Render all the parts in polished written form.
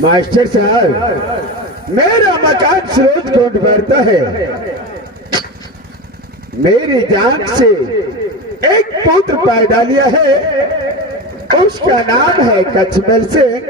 Master साहब, मेरा मकान स्रोत कोट भरता है। मेरी जान से एक पुत्र पैदा लिया है, उसका नाम है कचमल सिंह।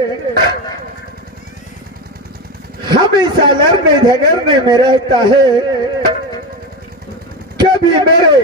हमेशा लड़ने झगड़ने में रहता है, कभी मेरे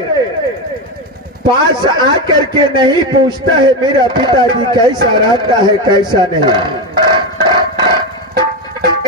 पास आकर के नहीं पूछता है मेरा पिताजी कैसा रहता है कैसा नहीं।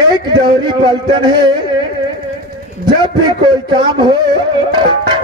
एक डोरी पलटन है, जब भी कोई काम हो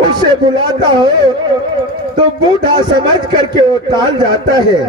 उसे बुलाता हो तो बूढ़ा समझ करके वो टाल जाता है।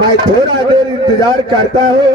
मैं थोड़ा देर इंतजार करता हूँ,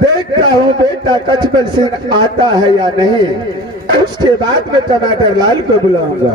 देखता हूँ बेटा कचमल सिंह आता है या नहीं। उसके बाद मैं टमाटर लाल को बुलाऊंगा।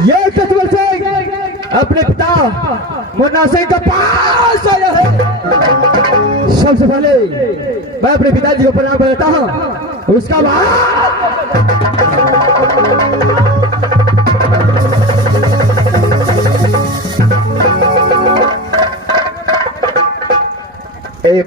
ये कचमल सिंह अपने पिता मुन्ना सिंह के पास आया है। सबसे पहले मैं अपने पिताजी को प्रणाम करता हूँ, उसका बाद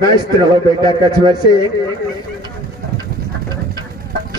मस्त रहो बेटा कचमल सिंह।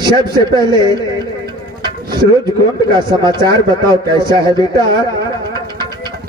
सबसे पहले सूरजकुंड का समाचार बताओ, कैसा है बेटा?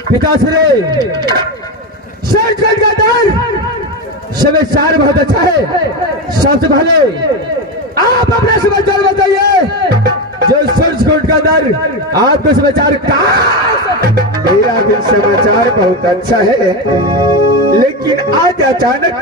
पिताश्री, सूरजकुंड का दर समाचार बहुत अच्छा है। सबसे पहले आप अपना समाचार बताइए, जो सूरजकुंड का दर आपका समाचार का। मेरा भी समाचार बहुत अच्छा है, लेकिन आज अचानक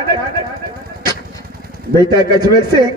बेटा कचमल सिंह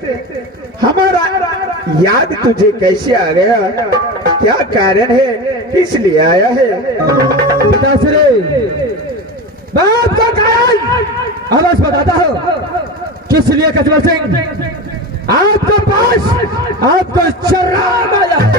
हमारा याद तुझे कैसे आ गया? क्या कारण है, किस लिए आया है? पिताश्री, मैं आपका कारण अवश्य बताता हूँ। किस लिए कचमल सिंह आपके पास आपको शर्म आया है?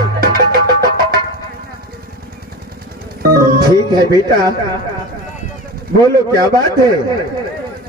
ठीक है बेटा, बोलो क्या बात है?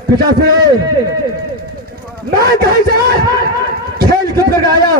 पिताश्री, मैं कहीं से खेल कूद कर आया।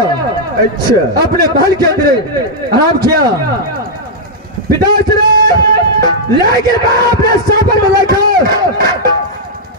अच्छा, अपने महल के अंदर आराम किया पिताश्री, लेकिन मैं अपने सपन में देखा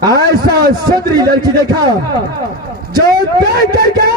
ऐसा सुंदरी लड़की देखा जो देख करके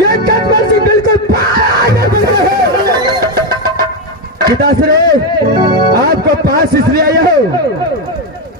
ये कचमल सिंह बिल्कुल पागल बन गए हैं। पिताश्री, आपको पास इसलिए आया हूँ,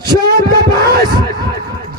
जो आपके पास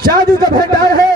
जादू का भंडार है।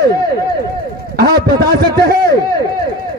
आप बता सकते हैं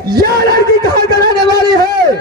यह लड़की कहाँ कराने वाली है?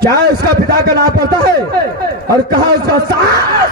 क्या उसका पिता का नाम पता है और कहाँ उसका सास?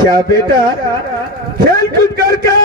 क्या बेटा, खेल कूद करके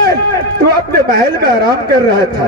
तू अपने महल में आराम कर रहा था,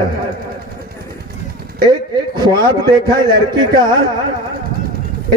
एक ख्वाब देखा लड़की का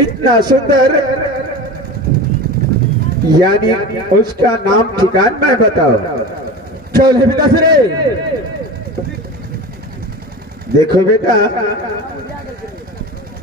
इतना सुंदर, यानी उसका नाम ठिकान में बताओ। चल है पिताश्री। देखो बेटा,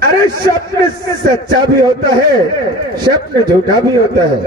अरे स्वप्न सच्चा भी होता है, स्वप्न झूठा भी होता है।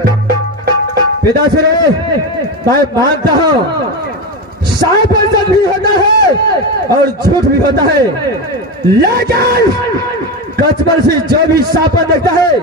पिताश्री, मैं मानता हूँ सच भी होता है और झूठ भी होता है, लेकिन कचमल सिंह जो भी सपन देखता है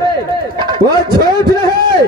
वो झूठ नहीं,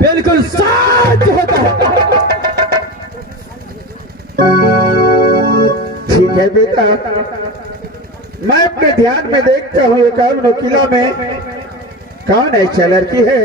बिल्कुल सच होता है। ठीक है बेटा, मैं अपने ध्यान में देखता हूँ एकावन किला में कौन ऐसा लड़की है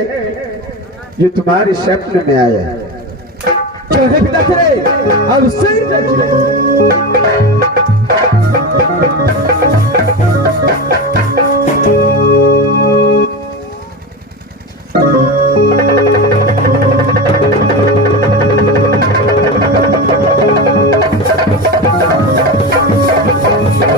जो तुम्हारे स्वप्न में आया? चौथे पिताश्री, अब सिर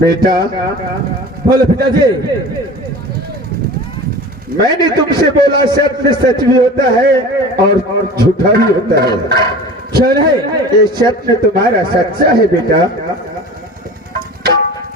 बेटा, बोलो पिताजी। मैंने तुमसे बोला स्वप्न सच भी होता है और झूठा भी होता है। क्या है? ये स्वप्न तुम्हारा सच्चा है बेटा।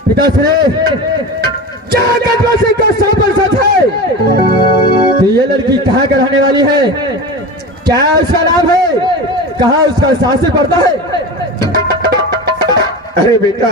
पिताश्री, क्या कदमों से का 100% है? तो ये लड़की कहाँ का रहने वाली है? क्या उसका नाम है? कहाँ उसका शास्त्र पड़ता है? अरे बेटा,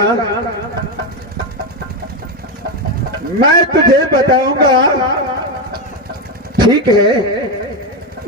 मैं तुझे बताऊंगा, ठीक है,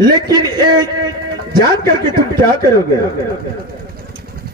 लेकिन एक जान करके तुम क्या करोगे?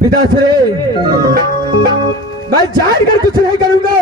पिताश्री, मैं जानकर कुछ नहीं करूंगा।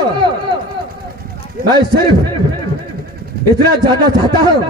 मैं सिर्फ इतना जानना चाहता हूं,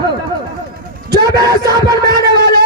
जो मेरे सामने में आने वाले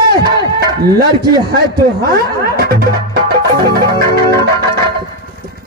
लड़की है तो हाँ।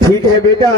ठीक है बेटा,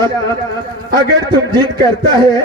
अगर तुम जिद करता है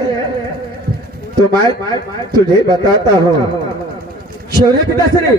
तो मैं तुझे बताता हूँ। शौर्य पिताश्री,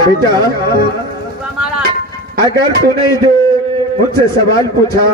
बेटा, अगर तूने जो मुझसे सवाल पूछा,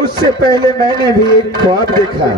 उससे पहले मैंने भी एक ख्वाब देखा।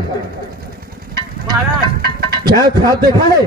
क्या ख्वाब देखा है?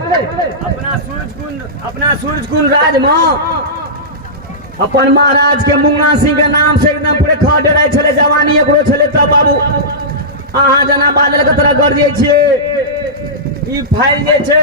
अपना सूरज कुंड राज में अपन महाराज के मुंगा सिंह के नाम से एकदम पूरे खड़े रहे छले, जवानी एकरो छले। तब बाबू अहाँ जना बादल के तरह कर दिए छिए, ई फाइल जे छे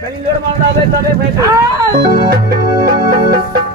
कनी लोड मारदावे तबे भेटा।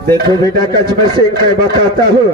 देखो बेटा, कच में से मैं बताता हूँ।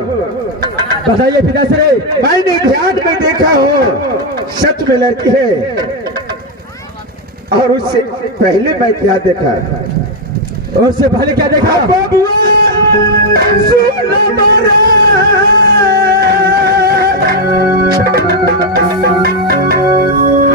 बताइए पिताश्री। मैंने ध्यान में देखा हो, सच में लड़की है। और उससे पहले मैं क्या देखा? उससे पहले क्या देखा? बबुआ सुन मारा,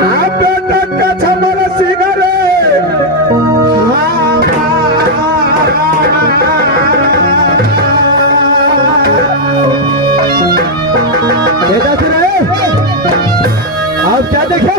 आप बेटा कछ हमारा सिंगर पिताश्री, आप क्या देखे?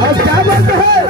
आप क्या बोलते हैं?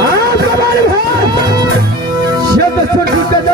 आप हमारे भाई शब्द सुनकर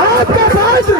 आपका पात्र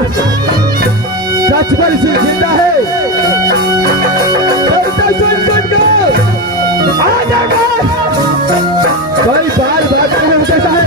सचमल से जिंदा है। कोई बार बात नहीं कहता है।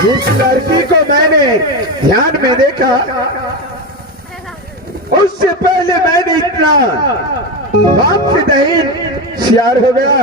जिस लड़की को मैंने ध्यान में देखा, उससे पहले मैंने इतना बाप से दही सियार हो गया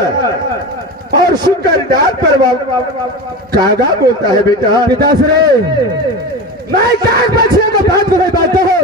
और सुनकर डांट पर कागा बोलता है। बेटा पिताश्री, मैं काग बच्चे को बात को बात हूँ।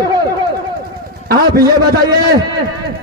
आप ये बताइए,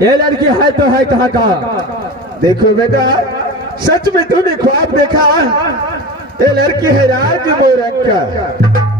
ये लड़की है तो है कहाँ का? देखो बेटा, सच में तूने ख्वाब देखा? ये लड़की है राज मोरंग का।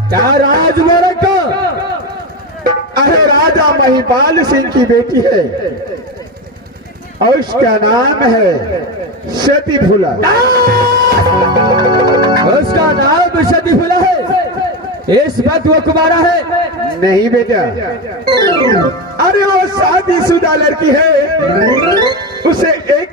क्या राज मोरंग का? अरे राजा महिपाल सिंह की बेटी है और उसका नाम है सती फूला। उसका नाम सती फूला है? इस वक्त वो कुमारा है? नहीं बेटा, अरे वो शादीशुदा लड़की है, उसे एक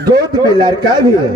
गोद में लड़का भी है।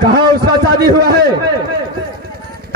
कहाँ उसका शादी हुआ है?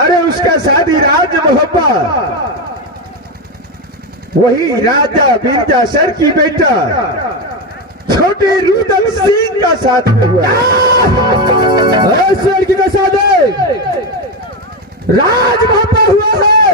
अरे उसका शादी राज मोहब्बत वही राजा बिरजासर की बेटा छोटे रुदल सिंह का साथ में हुआ। इस लड़की का शादी राज मोहब्बत हुआ है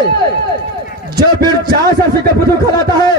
जो बिरजासर सिंह का पुत्र खिलाता है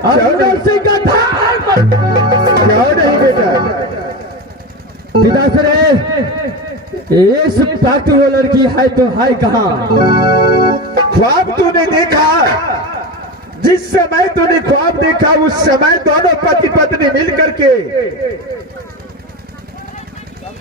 और रुदल सिंह का धार। क्यों नहीं बेटा? पिताश्री, इस वक्त वो लड़की है तो है कहाँ? ख्वाब तूने देखा? जिस समय तूने ख्वाब देखा उस समय दोनों पति पत्नी मिलकर के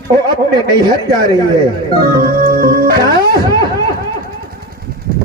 वो अपने नैहर जा रही है। क्या?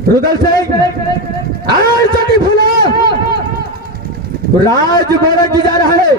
रुदल सिंह आज सती फूला राज मोरंग की जा रहा है।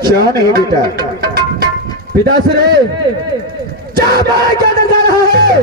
क्यों नहीं बेटा? पिताश्री, क्या जा रहा है?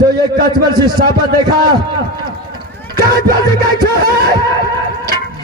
तो ये कचमल से सापत देखा है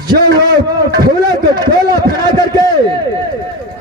जो वो फूलों को टोला फैला करके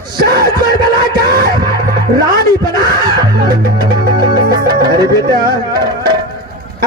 साथ में मिलाकर रानी बना। अरे बेटा,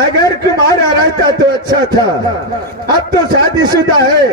अगर कुमारा रहता तो अच्छा था, अब तो शादीशुदा है।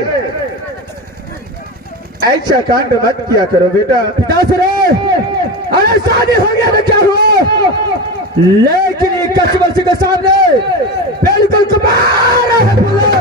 ऐसा कांड मत किया करो बेटा। पिताश्री, अरे शादी हो गया तो क्या हुआ, लेकिन ये कचमल सिंह के सामने बिल्कुल कुमारा है फूला।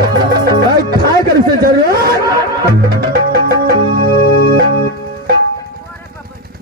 खाकर उसे जरूर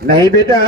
नहीं बेटा,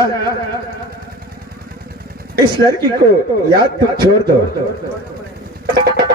इस लड़की को याद तुम छोड़ दो।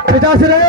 पिताश्री,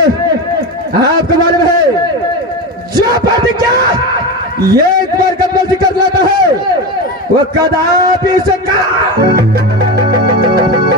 आपको मालूम है जो प्रतिज्ञा ये एक बार कदम से कर लेता है वो कदापि से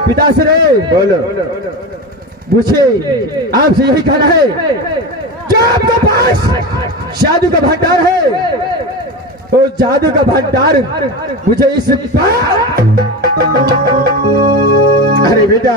पिताश्री बोलो। मुझे आपसे यही कहना है, जो आपके पास जादू का भंडार है वो जादू का भंडार मुझे इस अरे बेटा,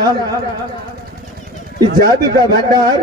इस जादू का भंडार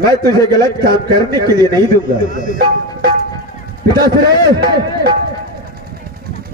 मैं तुझे गलत काम करने के लिए नहीं दूंगा। पिताश्री,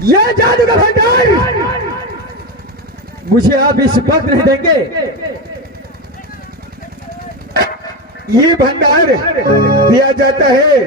यह जादू का भंडार मुझे आप इस वक्त नहीं देंगे। ये भंडार दिया जाता है,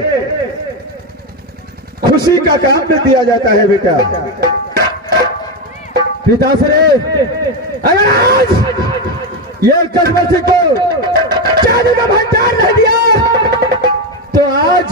खुशी का काम में दिया जाता है बेटा। पिताश्री, अगर आज ये कचमल सिंह को जादू का भंडार नहीं दिया तो आज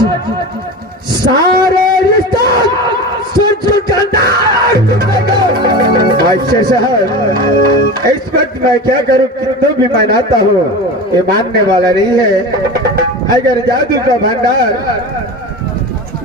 सारे रिश्ता साहब, इस वक्त मैं क्या करूं? कितनों भी मनाता हूँ, ये मानने वाला नहीं है। अगर जादू का भंडार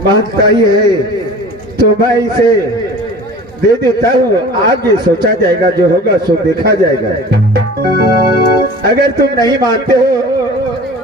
मांगता ही है तो मैं इसे दे देता हूँ। आगे सोचा जाएगा, जो होगा सो देखा जाएगा। अगर तुम नहीं मानते हो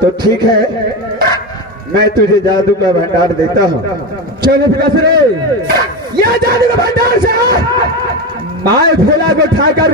तो ठीक है, मैं तुझे जादू का भंडार देता हूँ। चलो पिताश्री, यह जादू का भंडार से माए भोला को उठाकर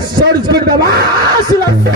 सूरज कुंड में वास लगता।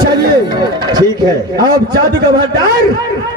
चलिए ठीक है, अब जादू का भंडार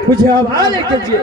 मुझे हवाले कीजिए।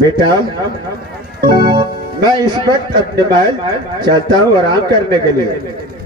बेटा मैं इस वक्त अपने महल चलता हूँ आराम करने के लिए।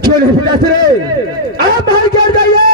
चलो पिताश्री, अब महल कर जाइए।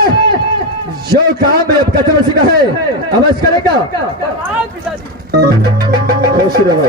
जो काम अब कचमल सिंह का है अवश्य करेगा। खुश रहो।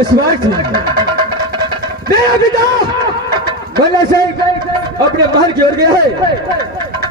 इस वक्त मेरा पिता बल्ला सिंह अपने महल की ओर गया है।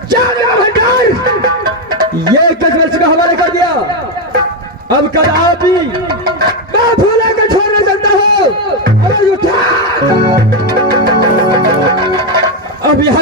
जादू का भंडार ये कचमल सिंह का हवाले कर दिया। अब कदापि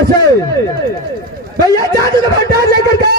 से भैया जादू का भंडार लेकर के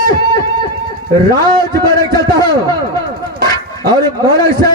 राज मार्ग चलता हूँ और मार्ग से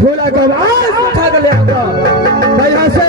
फूला को आवाज उठा कर ले आऊंगा। मैं यहाँ से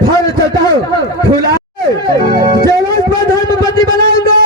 फल चलता हूँ फूला जेवास धर्म बंदी बनाऊंगा।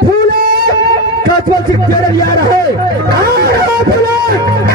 फूला कस्बल सिंह तेरे यार है फूला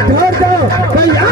धर दो भैया।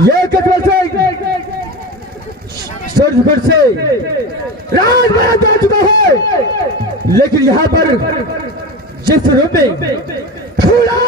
ये कटवल से राजमहल जा चुका है, लेकिन यहाँ पर जिस रूप में फूला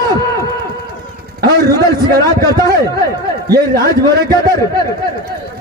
और रुदल सिंह आराम करता है ये राजमहल के अंदर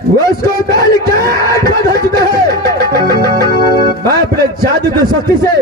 वो उसको बैल गेट बंद हो चुका है। मैं अपने जादू की शक्ति से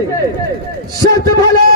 शब्द बोले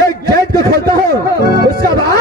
ये गेट को खोलता हूँ। उसका बाद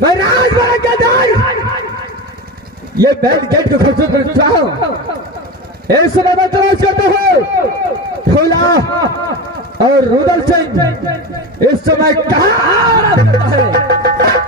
मैं राजमहल के अंदर ये बैल गेट को खोल रहा हूँ। इस समय मैं तलाश करता हूँ फूला और रुदल सिंह इस समय कहाँ है।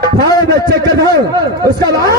फाइल में चेक करता हूँ। उसका बाद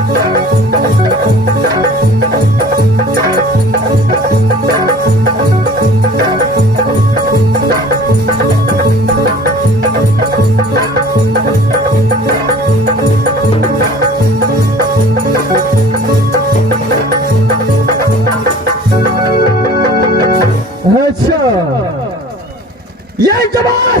ये जवान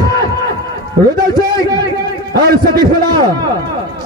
रुदल सिंह और सती फुला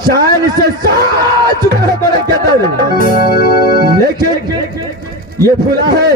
शायद से साथ चुका है बड़े के अंदर, लेकिन ये फुला है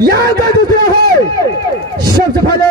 या कोई दूसरा है। सबसे पहले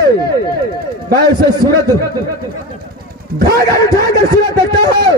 मैं उसे सूरत घाघर उठाकर सूरत देखता हूँ,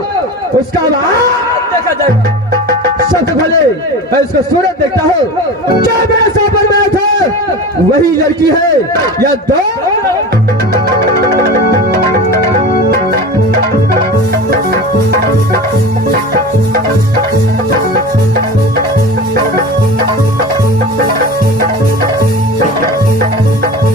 उसका बाद देखा जाएगा। सबसे पहले मैं उसको सूरत देखता हूँ। जो मेरे सफर में था वही लड़की है या दो।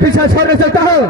पीछा छोड़ सकता हूँ।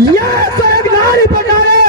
यह एक नारी पटारे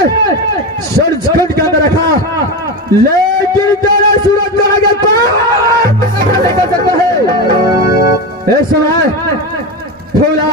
सड़खंड के अंदर रखा, लेकिन तेरा सूरज को आगे कर सकता है। इस समय फूला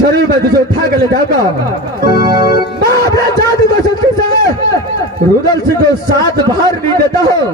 शरीर में तुझे उठा कर ले जाऊंगा। मैं अपने जादू को शक्ति से रुदल सिंह को साथ बाहर नहीं देता हूँ।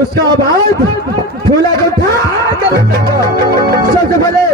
उसका बाद फूला को उठा कर ले जाऊंगा। सबसे पहले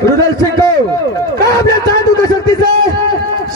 रुदल सिंह को मैं अपने जादू की शक्ति से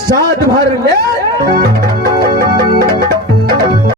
साथ भर ले